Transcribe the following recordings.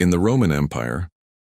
In the Roman Empire,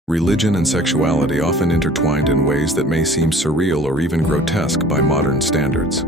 religion and sexuality often intertwined in ways that may seem surreal or even grotesque by modern standards.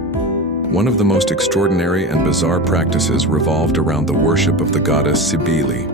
One of the most extraordinary and bizarre practices revolved around the worship of the goddess Cybele,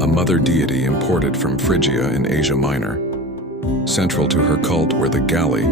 a mother deity imported from Phrygia in Asia Minor. Central to her cult were the Galli,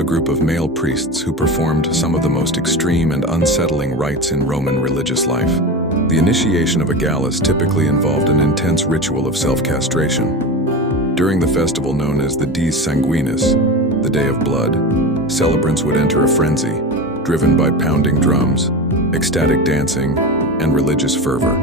a group of male priests who performed some of the most extreme and unsettling rites in Roman religious life. The initiation of a gallus typically involved an intense ritual of self-castration. During the festival known as the Dies Sanguinis, the Day of Blood, celebrants would enter a frenzy, driven by pounding drums, ecstatic dancing, and religious fervor.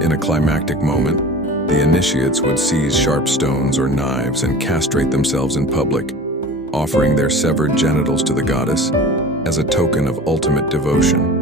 In a climactic moment, the initiates would seize sharp stones or knives and castrate themselves in public, offering their severed genitals to the goddess as a token of ultimate devotion.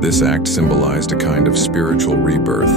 This act symbolized a kind of spiritual rebirth,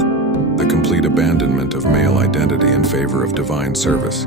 the complete abandonment of male identity in favor of divine service.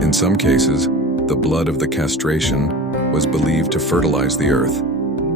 In some cases, the blood of the castration was believed to fertilize the earth,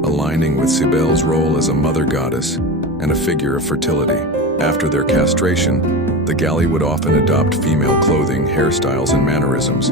aligning with Cybele's role as a mother goddess and a figure of fertility. After their castration, the Galli would often adopt female clothing, hairstyles, and mannerisms.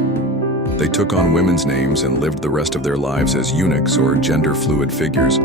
They took on women's names and lived the rest of their lives as eunuchs or gender-fluid figures,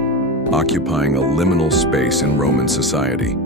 occupying a liminal space in Roman society.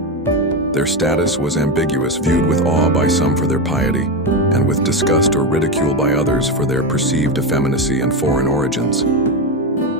Their status was ambiguous, viewed with awe by some for their piety, and with disgust or ridicule by others for their perceived effeminacy and foreign origins.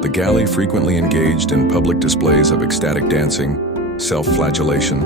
The Galli frequently engaged in public displays of ecstatic dancing, self-flagellation,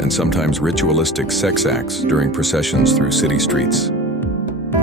and sometimes ritualistic sex acts during processions through city streets.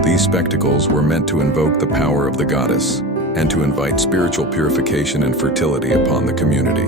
These spectacles were meant to invoke the power of the goddess and to invite spiritual purification and fertility upon the community.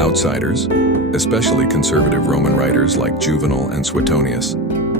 Outsiders, especially conservative Roman writers like Juvenal and Suetonius,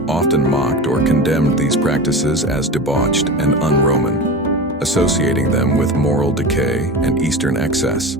often mocked or condemned these practices as debauched and un-Roman, associating them with moral decay and Eastern excess.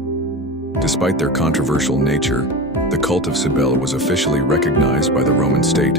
Despite their controversial nature, the cult of Cybele was officially recognized by the Roman state,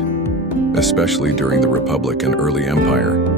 especially during the Republic and early Empire.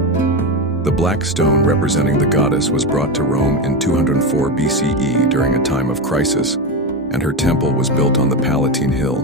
The black stone representing the goddess was brought to Rome in 204 BCE during a time of crisis, and her temple was built on the Palatine Hill.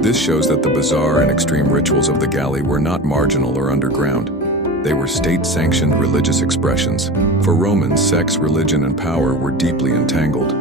This shows that the bizarre and extreme rituals of the Galli were not marginal or underground. They were state-sanctioned religious expressions. For Romans, sex, religion, and power were deeply entangled.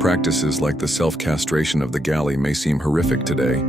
Practices like the self-castration of the Galli may seem horrific today,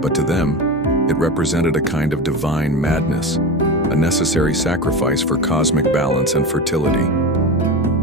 but to them, it represented a kind of divine madness, a necessary sacrifice for cosmic balance and fertility.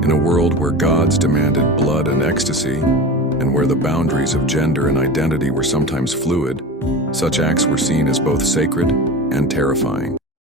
In a world where gods demanded blood and ecstasy, and where the boundaries of gender and identity were sometimes fluid, such acts were seen as both sacred and terrifying.